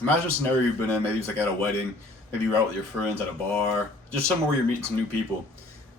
Imagine a scenario you've been in. Maybe it's like at a wedding, maybe you're out with your friends at a bar, just somewhere where you're meeting some new people,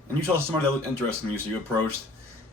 and you saw somebody that looked interesting to you, so you approached,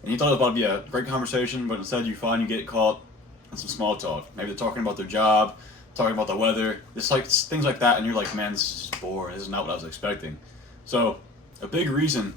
and you thought it was about to be a great conversation, but instead you find you get caught in some small talk. Maybe they're talking about their job, talking about the weather, it's like things like that, and you're like, man, this is boring. This is not what I was expecting. So, a big reason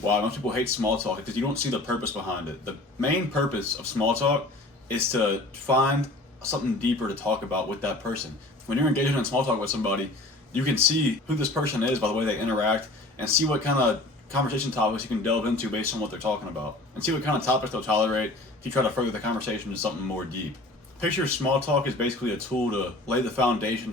why most people hate small talk is because you don't see the purpose behind it. The main purpose of small talk is to find something deeper to talk about with that person. When you're engaging in small talk with somebody, you can see who this person is by the way they interact and see what kind of conversation topics you can delve into based on what they're talking about, and see what kind of topics they'll tolerate if you try to further the conversation to something more deep. Picture small talk is basically a tool to lay the foundation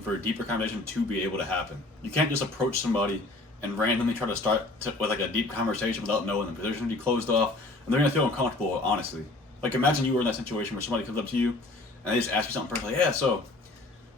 for a deeper conversation to be able to happen. You can't just approach somebody and randomly try to with like a deep conversation without knowing them, because they're just going to be closed off and they're going to feel uncomfortable, honestly. Like imagine you were in that situation where somebody comes up to you and they just ask you something personal, like, yeah, so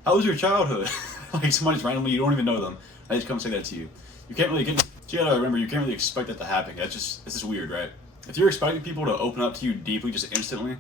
how was your childhood? Like somebody's randomly, you don't even know them, they just come and say that to you. You can't really get, so you gotta remember, you can't really expect that to happen. It's just weird, right? If you're expecting people to open up to you deeply just instantly,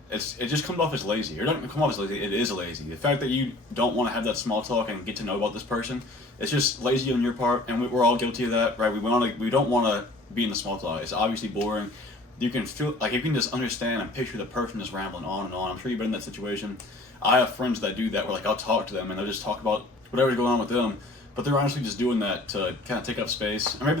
it just comes off as lazy. Or not come off as lazy, it is lazy. The fact that you don't want to have that small talk and get to know about this person, it's just lazy on your part, and we're all guilty of that, right? We don't want to be in the small talk. It's obviously boring. You can feel like you can just understand and picture the person just rambling on and on. I'm sure you've been in that situation. I have friends that do that where like I'll talk to them and they'll just talk about whatever's going on with them, but they're honestly just doing that to kind of take up space. Or maybe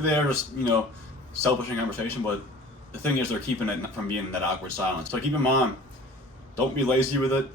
they are just, selfish in conversation, but the thing is they're keeping it from being that awkward silence. So keep in mind, don't be lazy with it.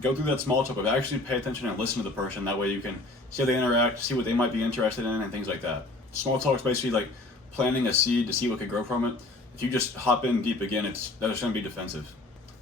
Go through that small talk, but actually pay attention and listen to the person. That way you can see how they interact, see what they might be interested in, and things like that. Small talk is basically like planting a seed to see what could grow from it. If you just hop in deep again, that's just going to be defensive.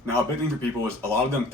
Now, a big thing for people is a lot of them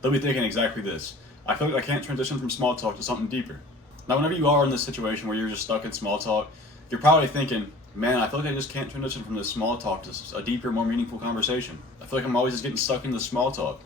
they'll be thinking exactly this. I feel like I can't transition from small talk to something deeper. Now, whenever you are in this situation where you're just stuck in small talk, you're probably thinking, man, I feel like I just can't transition from this small talk to a deeper, more meaningful conversation. I feel like I'm always just getting stuck in the small talk.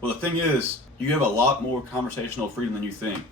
Well, the thing is, you have a lot more conversational freedom than you think.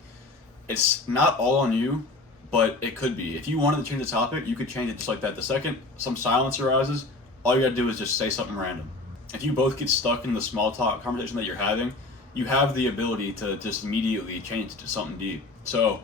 It's not all on you, but it could be. If you wanted to change the topic, you could change it just like that. The second some silence arises, all you gotta do is just say something random. If you both get stuck in the small talk conversation that you're having, you have the ability to just immediately change it to something deep. So,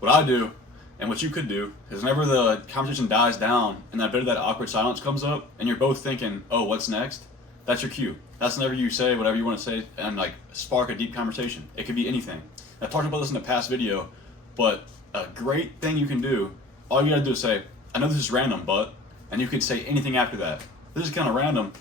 what I do, and what you could do, is whenever the conversation dies down and that bit of that awkward silence comes up, and you're both thinking, oh, what's next? That's your cue. That's whenever you say whatever you want to say and like spark a deep conversation. It could be anything. I've talked about this in a past video, but a great thing you can do, all you gotta do is say, I know this is random, but, and you could say anything after that. This is kind of random,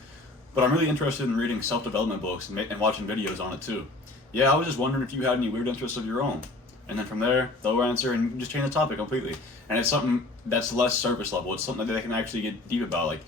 but I'm really interested in reading self-development books and watching videos on it too. Yeah, I was just wondering if you had any weird interests of your own. And then from there, they'll answer and you can just change the topic completely. And it's something that's less surface level. It's something that they can actually get deep about, like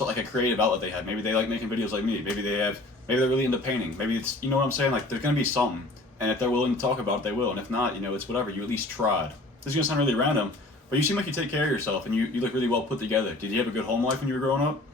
like a creative outlet they have. Maybe they like making videos like me. Maybe they're really into painting. Maybe it's, you know what I'm saying? Like there's gonna be something. And if they're willing to talk about it, they will. And if not, it's whatever. You at least tried. This is gonna sound really random, but you seem like you take care of yourself and you look really well put together. Did you have a good home life when you were growing up?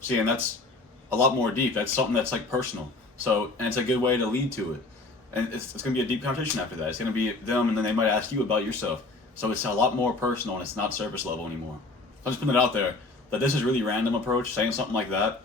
See, and that's a lot more deep. That's something that's like personal. So, and it's a good way to lead to it. And it's going to be a deep conversation after that. It's going to be them, and then they might ask you about yourself. So it's a lot more personal, and it's not surface level anymore. I'm just putting it out there that this is really random approach, saying something like that,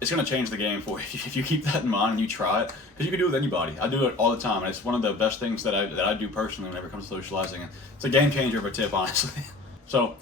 it's going to change the game for you if you keep that in mind and you try it. Because you can do it with anybody. I do it all the time, and it's one of the best things that I do personally whenever it comes to socializing. And it's a game changer of a tip, honestly. So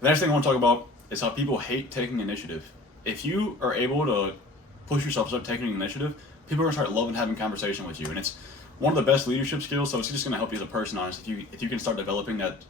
the next thing I want to talk about is how people hate taking initiative. If you are able to push yourself to start taking initiative, people are gonna start loving having conversation with you, and it's one of the best leadership skills. So it's just gonna help you as a person, honestly, if you can start developing that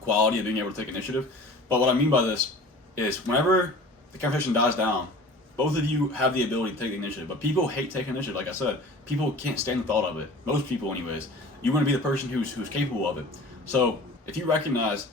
quality of being able to take initiative. But what I mean by this is whenever the conversation dies down, both of you have the ability to take the initiative. But people hate taking initiative. Like I said, people can't stand the thought of it. Most people, anyways. You want to be the person who's capable of it. So if you recognize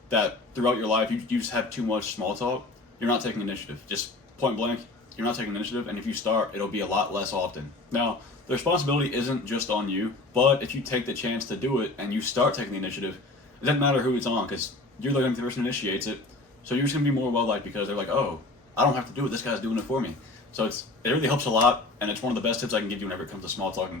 that throughout your life you just have too much small talk, you're not taking initiative. Just point blank, you're not taking initiative, and if you start, it'll be a lot less often. Now, the responsibility isn't just on you, but if you take the chance to do it and you start taking the initiative, it doesn't matter who it's on, because you're the person who initiates it, so you're just going to be more well-liked because they're like, oh, I don't have to do it, this guy's doing it for me. So it really helps a lot, and it's one of the best tips I can give you whenever it comes to small talk and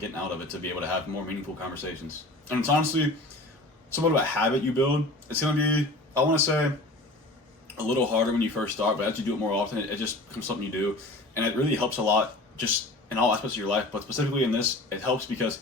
getting out of it to be able to have more meaningful conversations. And it's honestly somewhat of a habit you build. It's going to be, I want to say, a little harder when you first start, but as you do it more often, it just becomes something you do, and it really helps a lot just in all aspects of your life, but specifically in this, it helps because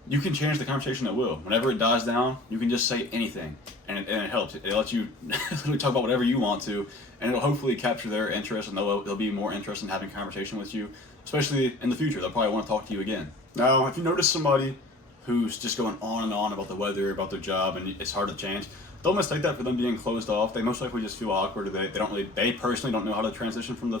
you can change the conversation at will. Whenever it dies down, you can just say anything, and it helps. It lets you literally talk about whatever you want to, and it'll hopefully capture their interest, and they'll be more interested in having a conversation with you, especially in the future. They'll probably want to talk to you again. Now, if you notice somebody who's just going on and on about the weather, about their job, and it's hard to change, don't mistake that for them being closed off. They most likely just feel awkward, or they personally don't know how to transition from the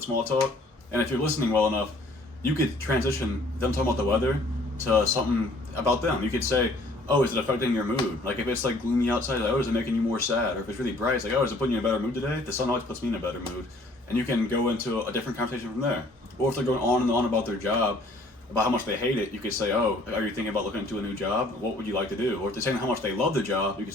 small talk. And if you're listening well enough, you could transition them talking about the weather to something about them. You could say, oh, is it affecting your mood? Like if it's like gloomy outside, like, oh, is it making you more sad? Or if it's really bright, it's like, oh, is it putting you in a better mood today? The sun always puts me in a better mood. And you can go into a different conversation from there. Or if they're going on and on about their job, about how much they hate it, you could say, oh, are you thinking about looking into a new job? What would you like to do? Or if they're saying how much they love the job, you could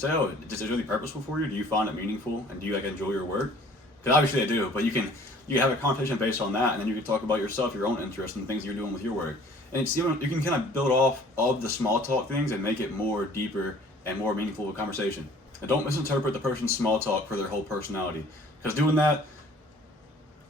say, oh, is it really purposeful for you? Do you find it meaningful? And do you like enjoy your work? Because obviously they do, but you can have a conversation based on that, and then you can talk about yourself, your own interests, and things you're doing with your work. And it's even, you can kind of build off all of the small talk things and make it more deeper and more meaningful of a conversation. And don't misinterpret the person's small talk for their whole personality. Because doing that,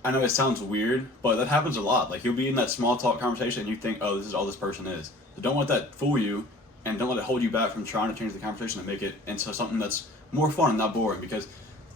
I know it sounds weird, but that happens a lot. Like you'll be in that small talk conversation and you think, oh, this is all this person is. So don't let that fool you, and don't let it hold you back from trying to change the conversation and make it into something that's more fun and not boring. Because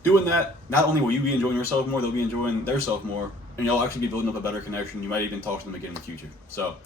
doing that, not only will you be enjoying yourself more, they'll be enjoying their self more, and you'll actually be building up a better connection. You might even talk to them again in the future. So,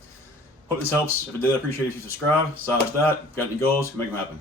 hope this helps. If it did, I appreciate if you subscribe. Besides that, if you got any goals, make them happen.